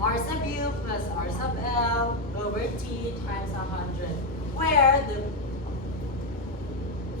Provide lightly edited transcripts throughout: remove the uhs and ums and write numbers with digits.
R sub U plus R sub L over T times 100, where the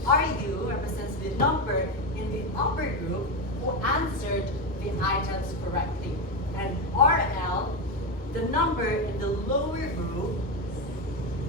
RU represents the number in the upper group who answered the items correctly, and RL, the number in the lower group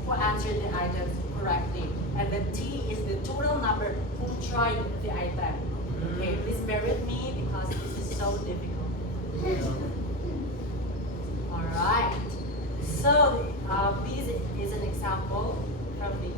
who answered the items correctly, and the T is the total number who tried the item. Okay, please bear with me because this is so difficult. Alright, so this is an example from the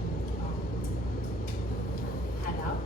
handout.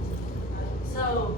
So,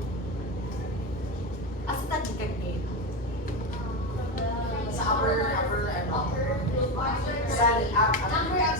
asa tagi kag 8? Sa upper and Number of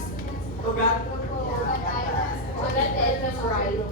Ugat.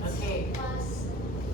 Okay,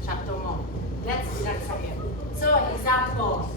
chapter mo. Let's say it. So, example.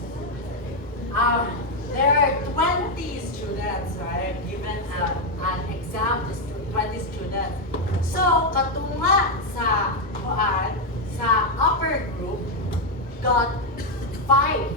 There are 20 students, right? Given an exam to 20 students. So, katunga sa upper group got 5.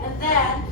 And then,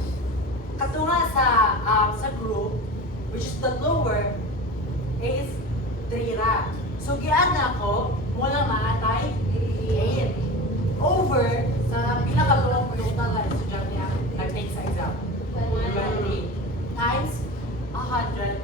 katunga sa group, which is the lower, is 3 ra. So, giyan na ako, mula maatay 8. Over sa pinakaluwang total na estudyante nag-take sa exam. 20 times 100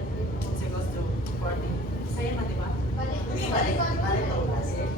is equals to 40. Sa'yo ba, di ba? Hindi, balik to. Kasi,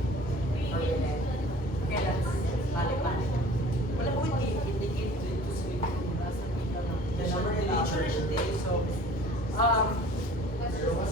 Okay, let's balik. Wala po indicate dito sa nasa kita na. The number in the upper Literature day. So,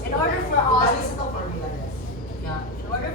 in order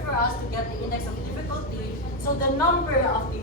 for us to get the index of difficulty, so the number of the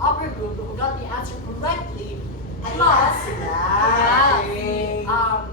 upper group who got the answer correctly plus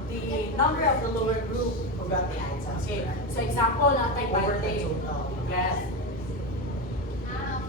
the number of the lower group. Ugat the items. Okay, so example natin Over the 20. total. Yes.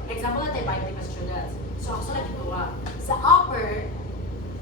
Example natin 20 ka students. So ako sa nagituwa. Sa upper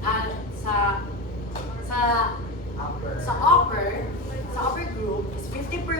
and sa upper group is 50%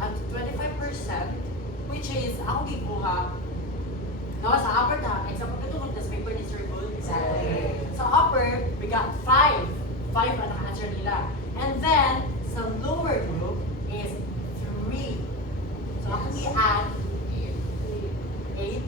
at 25%, which is akong gikuha. No, sa upper na, example ito kung this paper is removed. Exactly. Sa upper, we got 5. 5 ang naka-answer nila. And then, sa lower group is 3. So akong i-add 8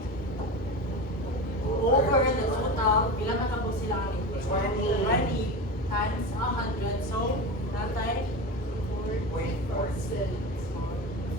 over the total. Ilang nakabog sila ang 20. 20 times 100. So, natay 40% or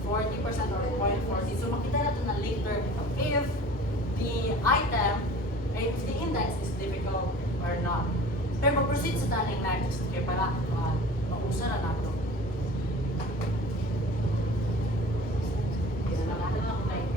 0.40. So makita natin na later if the item, if the index is difficult or not. Pero mag-proceed sa taning next. Okay, para mausa na nato.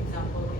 Example.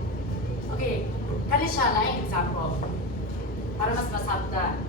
Okay, kani siya na yung example. Para mas masabta.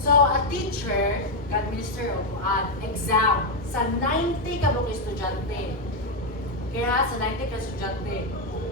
So, a teacher administer of an exam sa 90 ka bukong estudyante. Kaya sa 90 ka estudyante.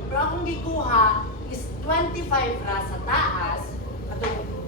Pero akong gikuha is 25 ra sa taas at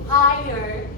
higher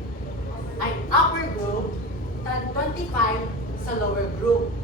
ay upper group than 25 sa lower group.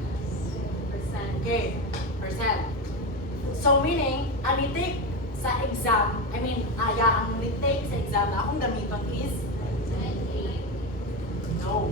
Okay, percent. So meaning, ang retake sa exam, ang retake sa exam na akong gamiton is no.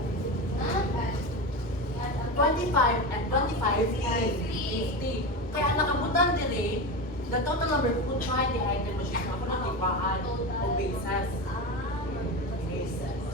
25 and 25 is 50. Kaya ang nakabutan dili, the total number who tried the item which is ako nakipaan o basis.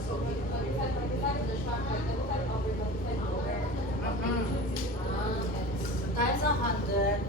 So times 100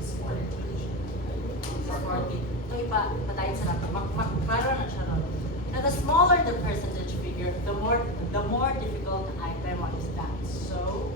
is 40. Ito iba, patayin sa natin. Magkaroon na siya nun. Now the smaller the percentage figure, the more difficult the item is that. So,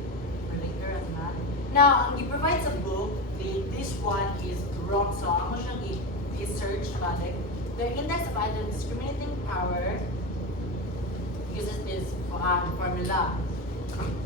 later as that. Now, he provides a book. This one is wrong, so I'm going to search about it. The index of item discriminating power uses this formula.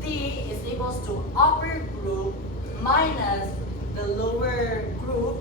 T is equals to upper group minus the lower group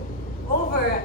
over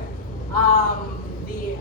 the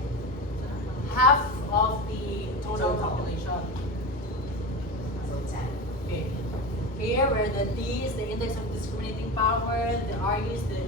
half of the total population. So 10. Okay. Here, where the D is the index of discriminating power, the R is the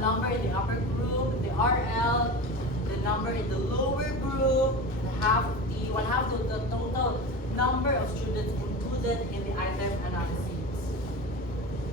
number in the upper group, the RL, the number in the lower group, and one half to the total number of students included in the item analysis.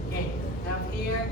Okay, I have here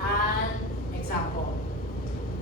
an example.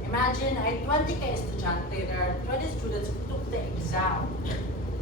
Imagine ay 20 ka estudyante, there are 20 students who took the exam.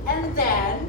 And then,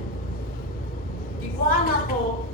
gikuhaan ako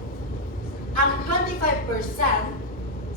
ang 25%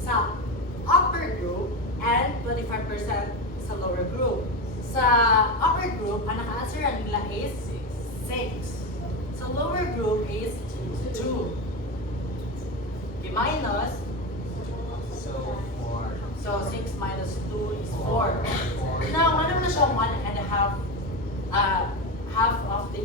sa upper group and 25% sa lower group. Sa upper group, ang naka-answer nila is 6. So lower group is 2. Okay, minus. So, 4. So 6 minus 2 is 4. Now, ano na siya 1.5 half of the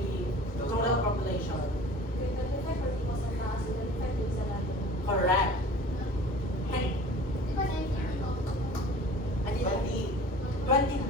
total population? Correct. And adi 20.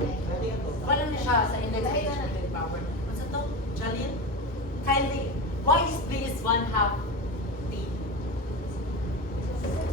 Wala na siya sa index of estimated power. What's ito? Jalil? Kindly, why is this 1/2 T?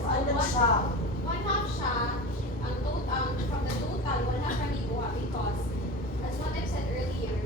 Ano siya? One half siya, ang total, from the total, one half kami kuha because, as what I've said earlier,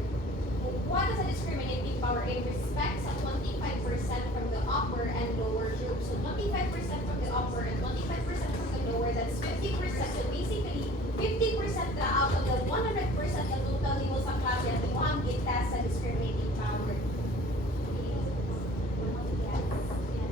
what is a discriminating power in respect sa 25% from the upper and lower group. So 25% from the upper and 25% from the lower, that's 50%. So basically, 50% na out of the 100% na total mo sa klase at mo ang gitas sa discriminating power.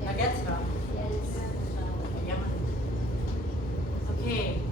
Nagets ka? Yes. Ayan. Okay.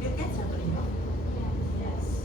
You get something, no? Yes.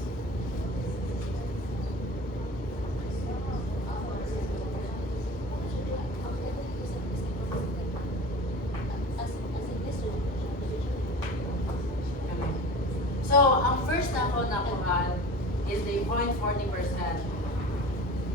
So, ang first na ako nakuha is the 0.40%.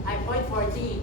Ay, 0.40.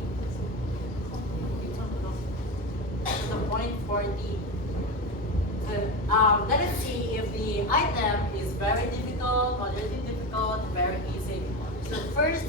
So, the 0.40. Let us see if the item is very difficult, moderately difficult, very easy. So first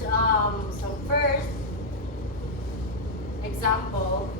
example,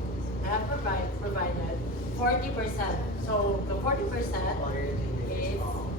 I have provided 40%. So the 40% is moderately difficult.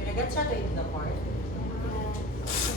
Pinagat siya to into the part.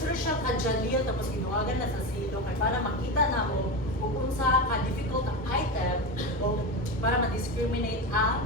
Pero siya ka-jalil tapos ginuwagan na sa silong kay para makita na mo kung unsa ka-difficult ang item o para ma-discriminate ang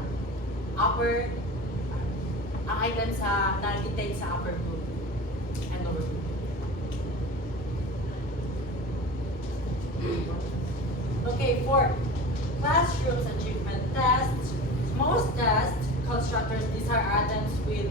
item sa na-detect sa upper group and lower group. Okay, for classrooms achievement tests, most tests constructors desire items with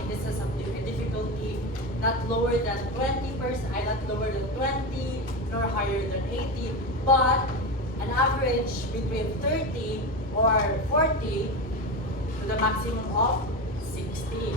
indices of difficulty not lower than 20%, not lower than 20, nor higher than 80, but an average between 30 or 40 to the maximum of 60.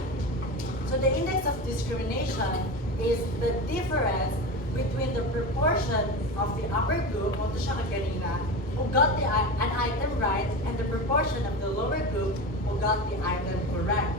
So the index of discrimination is the difference between the proportion of the upper group, o siya kaganina, who got an item right, and the proportion of the lower group who got the item correct.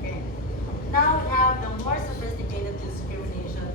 Okay. Now we have the more sophisticated discrimination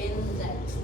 index.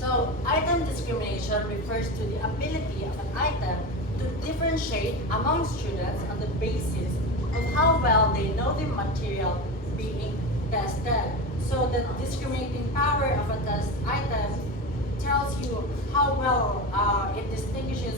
So item discrimination refers to the ability of an item to differentiate among students on the basis of how well they know the material being tested. So the discriminating power of a test item tells you how well it distinguishes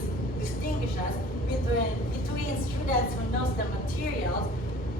between students who knows the materials,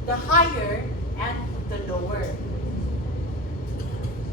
the higher and the lower.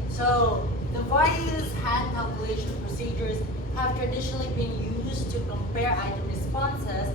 So the various hand calculation procedures have traditionally been used to compare item responses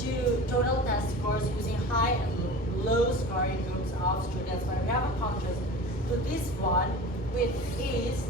to total test scores using high and low scoring groups of students. But we have a contrast to this one, which is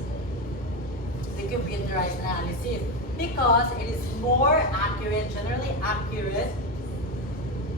the computerized analysis, because it is more accurate, generally accurate,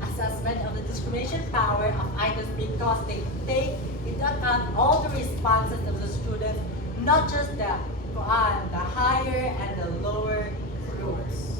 as assessment of the discrimination power of items because they take into account all the responses of the students, not just the higher and the lower groups.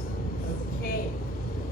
Okay.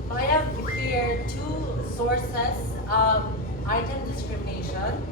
So I have here two sources of item discrimination.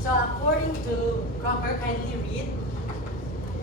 So according to Crocker, kindly read.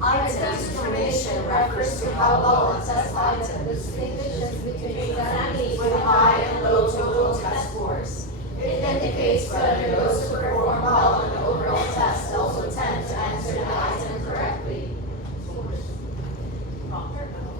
Item discrimination refers to how well a test item distinguishes between examinees with high and low total test scores. It indicates whether those who perform well on the overall test also tend to answer the item correctly.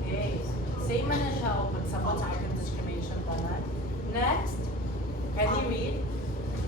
Okay. Same man na siya o pagsabot sa item discrimination tanan. Next, kindly read.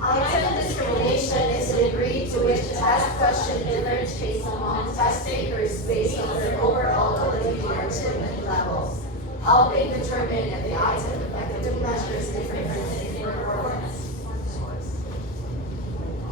Item discrimination is a degree to which a test question differentiates among test takers based on their overall ability or achievement levels, helping determine if the item effectively measures differences in performance.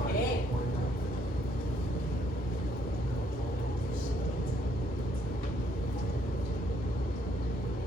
Okay.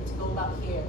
Let's go back here.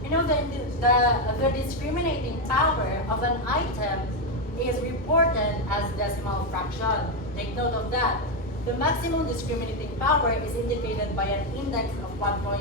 You know, the discriminating power of an item is reported as decimal fraction. Take note of that. The maximum discriminating power is indicated by an index of 1.00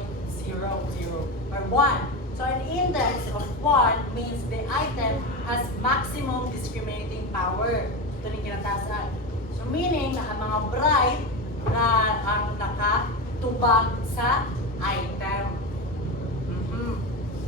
or 1. So an index of 1 means the item has maximum discriminating power. Ito yung kinatasan. So meaning na ang mga bright na ang nakatubag sa item.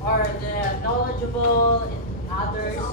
Or the knowledgeable and others.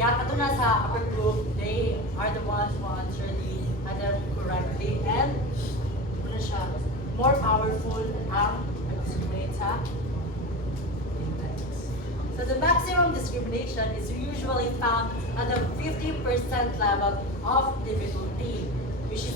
Yeah, kato na sa upper group, they are the ones who answer the item correctly and ano siya, more powerful ang pag-discriminate sa index. So the maximum discrimination is usually found at the 50% level of difficulty, which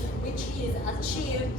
is achieved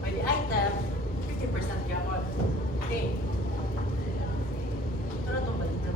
by the item 50% gapon. Okay. Ito na itong balitan.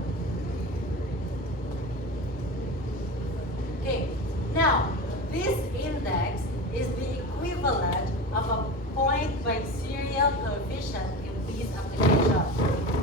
Okay, now, this index is the equivalent of a point by serial coefficient in this application.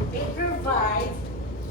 It provides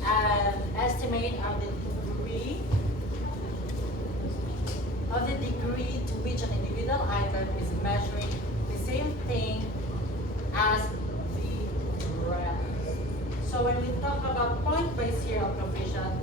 an estimate of the degree to which an individual item is measuring the same thing as the rest. So when we talk about point by serial coefficient,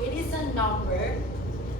it is a number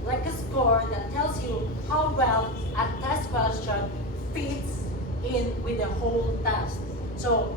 like a score that tells you how well a test question fits in with the whole test. So,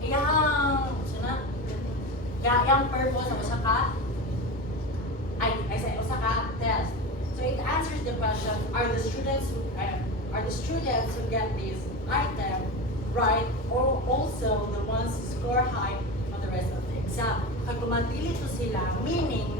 iyang purpose ng Osaka test. So it answers the question: Are the students who get this item right, or also the ones who score high on the rest of the exam? Pag kumadili to sila, meaning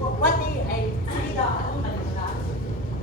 what they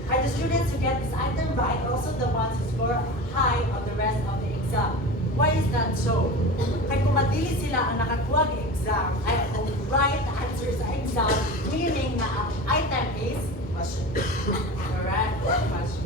are the students who get this item right, also the ones who score high on the rest of the exam. Why is that so? Kaya kung madili sila ang nakakuha ng exam, ay ang right answer sa exam, meaning na ang item is correct question.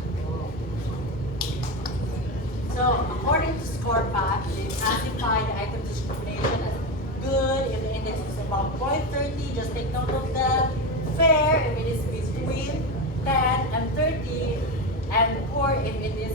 So, according to ScorePath, they classify the item discrimination as good if the index is about 0.30, just take note of that. Fair if it is between 10 and 30, and poor if it is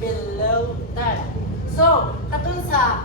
below 10. So, katun sa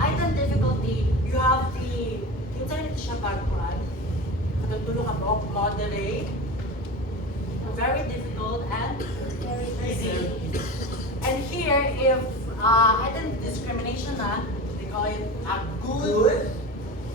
item difficulty, you have the internet siya pagkuhan. Katun dulo ka mo, moderate, very difficult, and very easy. And here, if item discrimination they call it a good,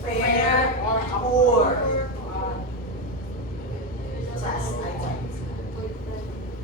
fair, or a poor test item.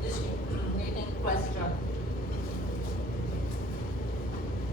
Discriminating question.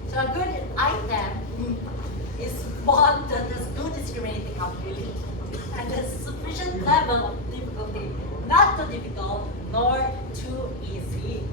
So a good item is one that has good discriminating ability and a sufficient level of difficulty, not too difficult nor too easy.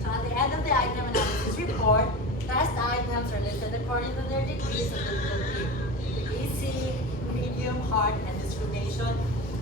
So at the end of the item analysis report, test items are listed according to their degrees of difficulty: easy, medium, hard, and discrimination,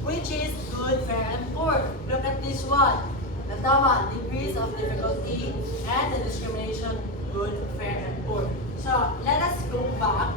which is good, fair, and poor. Look at this one. The tama, degrees of difficulty, and the discrimination, good, fair, and poor. So, let us go back.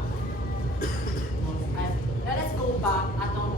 Let us go back atong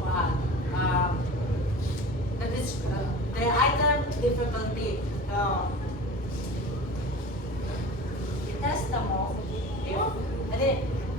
the item difficulty. I-test na mo.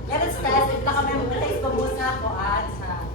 Let us test if naka-memorize ba mo sa kuan sa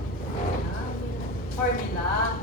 formula.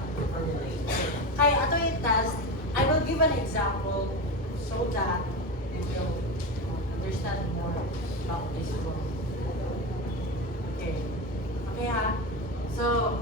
Kaya ato yung test, I will give an example so that you will understand more about this book. Okay. Okay ha? So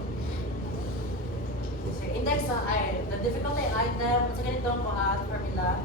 index the difficulty item, sa ganitong formula.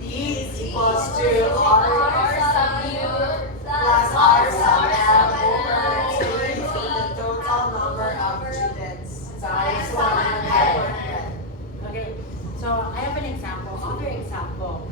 D is equals to R sub U plus R sub L over T, the total number of students, times 100. Okay. So I have an example. Other example.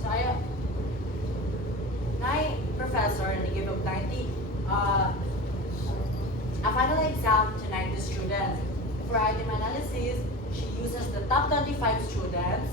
So my professor give of 90 a final exam to 90 students. For item analysis, she uses the top 25 students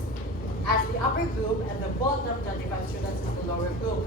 as the upper group and the bottom 25 students as the lower group.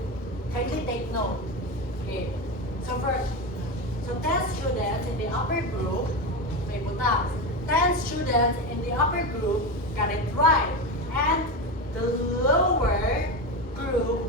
Kindly take note. Okay. So 10 students in the upper group, may buta. 10 students in the upper group got it right. And the lower group,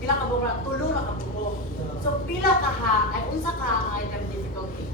pila ka buko, tulo na ka buko. So pila ka ha, ay unsa ka ang item difficulty.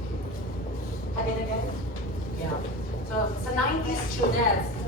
Hadi na guys? Yeah. So sa 90 students,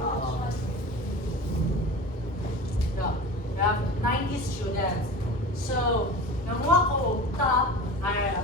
you have 90 students. So, nakuha ko top ay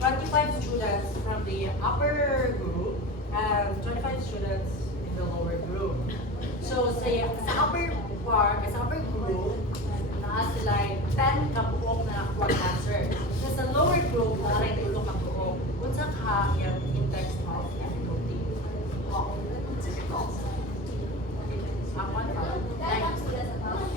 25 students from the upper group and 25 students in the lower group. So, sa upper part, sa upper group, naa sila 10 kabuok na nakuha answer. So, sa lower group, naray 3 kabuok. Unsa ka yung index of difficulty?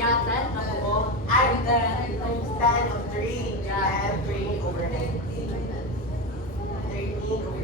Yeah, 10 kabuok. And then, 10 of 3, and 3 over 9. 13 over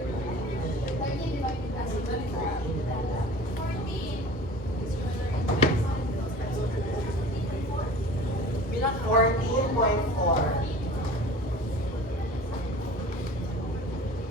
bilang 14.4.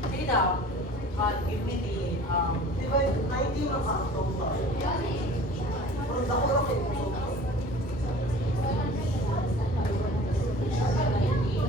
Sige daw, give me the, Divide 19 of ang total. Pero dako lang ito.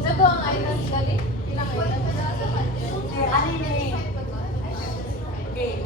Sabi ang items gali? Ilang items? ano yun eh? Okay.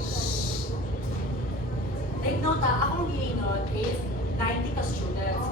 Take note akong giingon is 90 ka students.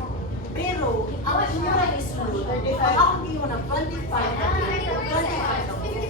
Pero, ang inyo lang isulod, akong giingon na 25 na 25 na 50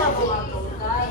na po ang total.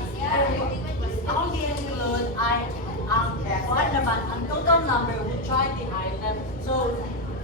Akong giingon ay ang naman, ang total number will try the item. So,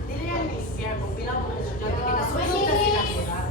dili yan i-share kung bilang mga estudyante, kinasulod na sila sila.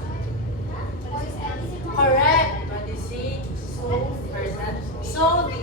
Correct. 26%. So the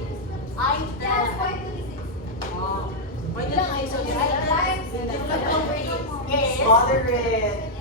item. Pwede lang ay so the item is Moderate.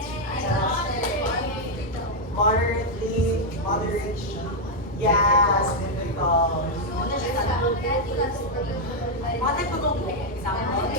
Moderate. Yes, difficult. What if we go to example?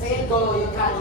Say go, you can.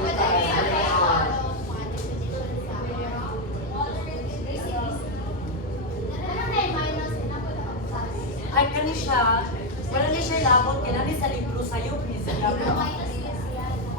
Ay kani siya, wala ni siya labot, kailan sa libro sa'yo, ni sa labot.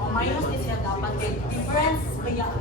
O minus ni siya dapat, kay difference kaya.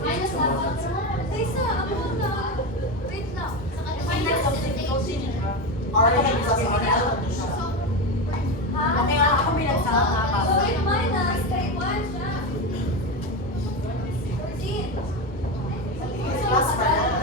Minus dapat. Lisa, ako na. Wait lang. Index of difficulty niya. Already plus RL. Okay, ako binagsama pa. So, wait, minus. Grade 1 siya. 14. Plus RL.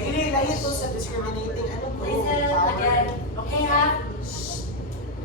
Hindi na ito sa discriminating ano po. Listen again. Okay ha?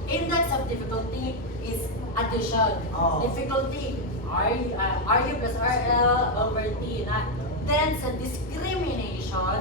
Index of difficulty is addition. Oh. Difficulty, RU plus RL over T. Na. Then sa discrimination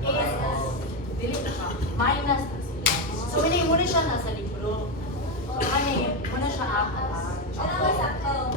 is delete na siya. Minus na sila. So hindi muna siya nasa libro. So muna siya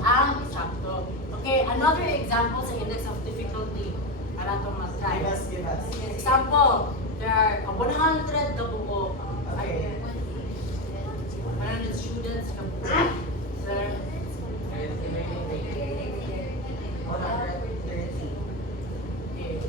ang sakto. Okay, another example sa index of difficulty Example, there are 100 kabuo. Ay, 100 students kabuo. Sir, 130. okay.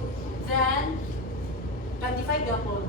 Then, 25 gapon.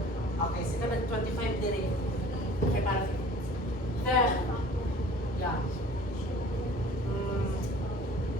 Okay, sige. Dapat 25 dire. Okay, para. Then, yeah.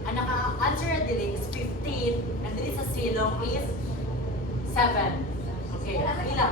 Ang naka-answer na dire is 15, and dire sa silong is 7. Okay, pila.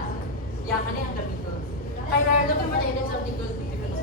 Yeah, kani ang gamiton. Kaya looking for the index of the good difference.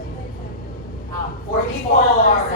44.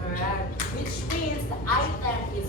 Correct. Which means the item is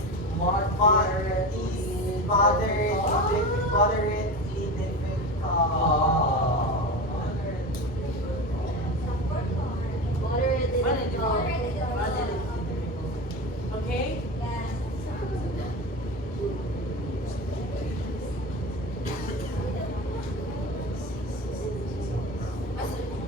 Moderately difficult. okay?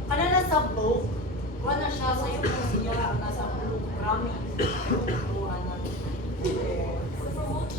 Kanana sa book, wala siya sa iyo kung siya ang nasa book. Marami. Kuha na.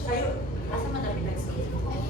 Kayo, asa madami nag-skip? Okay.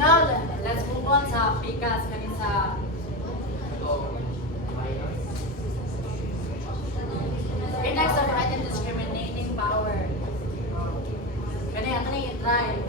Now, let's move on sa pikas kanin sa index of item discriminating power. Kani ato na i-try.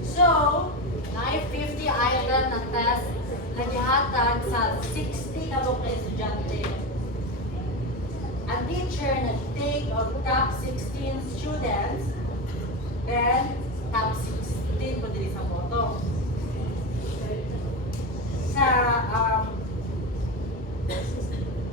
So, na 50 item na test naghihatag sa 60 kabuk na estudyante. Ang teacher nag-take of top 16 students, then top 16 po dili sa photo. Sa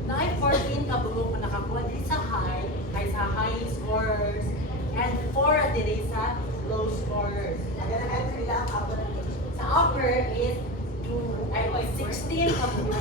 na 14 kabuk na nakakuha dili sa high scorers, and 4 dili sa low scorers. Sa upper is 16 kabuk.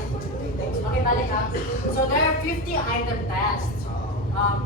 Okay, balik ha. So there are 50 item tests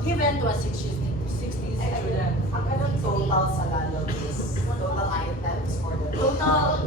given to a 60 student. Ang ganang total sa lalong is total items for the Total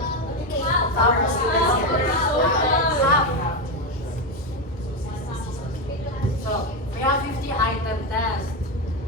our students half. So we have 50 item tests.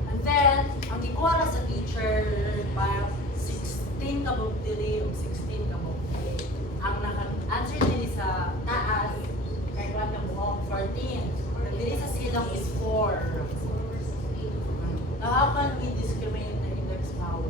And then, ang gikuha na sa teacher by 16 kabuk dili o 16 kabuk dili. Ang naka-answer dili sa taas kay kuha ka buhok 14. And dili sa silong is 4. Now, how can we discriminate the index power?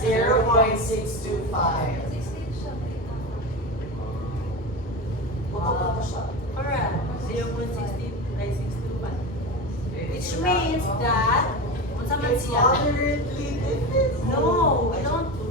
0.625. Correct. 0.625. Which means that, kung sa man It's siya, moderately difficult. no, we don't do.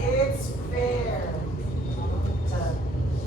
It's fair.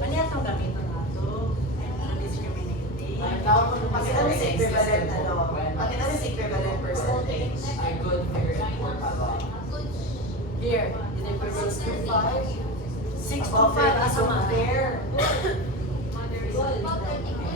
Ano yan itong gamitan na ito? Discriminating. Pakita mo sa equivalent pakita mo sa equivalent percentage. Here, did I put 6 to 5 as a man. Fair.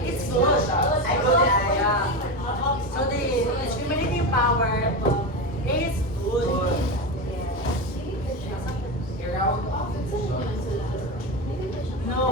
It's good. I good. Yeah. So the discriminating power is good. No.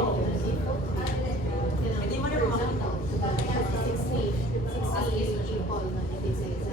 Hindi mo na makakita.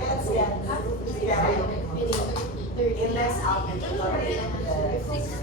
That's it. Index output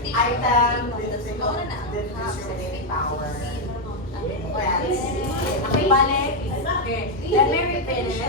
item with discriminating power. Okay, balik. Okay. Let me repeat it.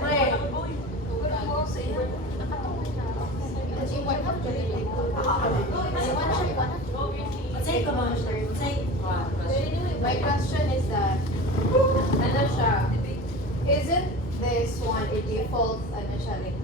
Wait. Say commercial. Say My question is that, ano siya, isn't this one a default, ano siya, like,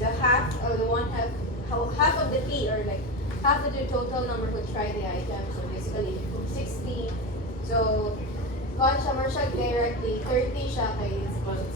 the half, or the one half, half of the fee, or like, half of the total number who try the item, so basically, 60. So, kung siya mo siya directly, 30 siya kay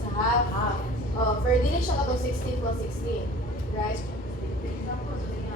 sa half. For dili siya katong 16 plus 16, right?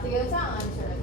Sige, what's ang answer?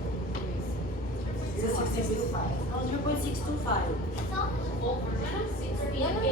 It's 625. 0.625.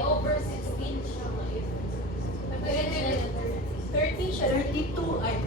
Over 16 siya. 30 siya. 32. Ay.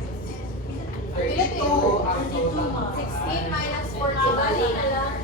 32. 16 minus 40. Bali na lang.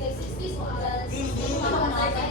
60 plus. Hindi.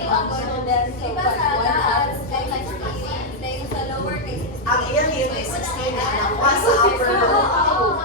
ang ganun din. So, Diba pag sa 1 taas, half, kay 16, then sa lower kay 16. Ang iyan din ay 16 ang nakuha sa upper group.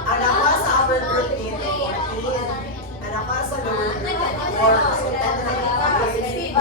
Ang nakuha sa upper group din ay 14. Ang nakuha sa lower group ay 4. So 10 na nagkakabay. 16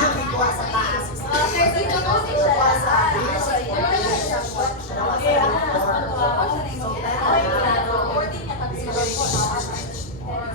ang nakuha sa taas. 16 ang nakuha sa taas. Okay, ano na sa So 10 na.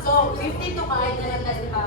So, 52 kahit na lang di ba?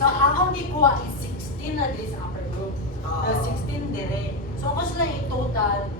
So, akong gikuha is 16 na din sa upper group. 16 dire. So, ako sila yung total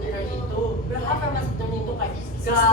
32. Pero half mas 32 kay ga.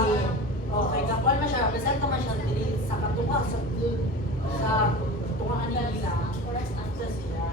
Okay, kakuan man siya. Present naman siya dili sa katunga sa tunga nila. Sa sila.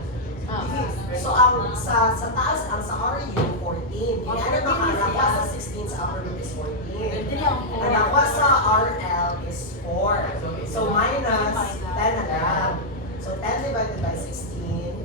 So ang sa taas, ang sa RU 14. Yung ano ba ang nakuha sa 16 sa upper group is 14. Dili ang Ang nakuha sa RL is 4. So minus 10 na lang. So 10 divided by 16.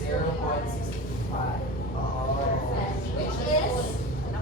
0.65. Oo. Which is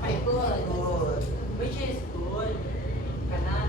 Good. Which is good. Kana.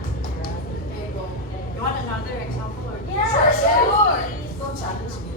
You want another example or? Sure, sure. Don't challenge me.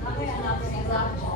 Another example.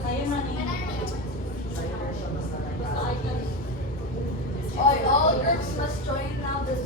Kayo man all groups must join now this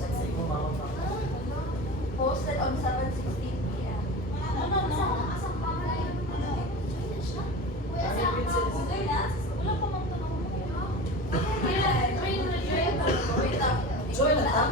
posted on 7:16 p.m. Join na.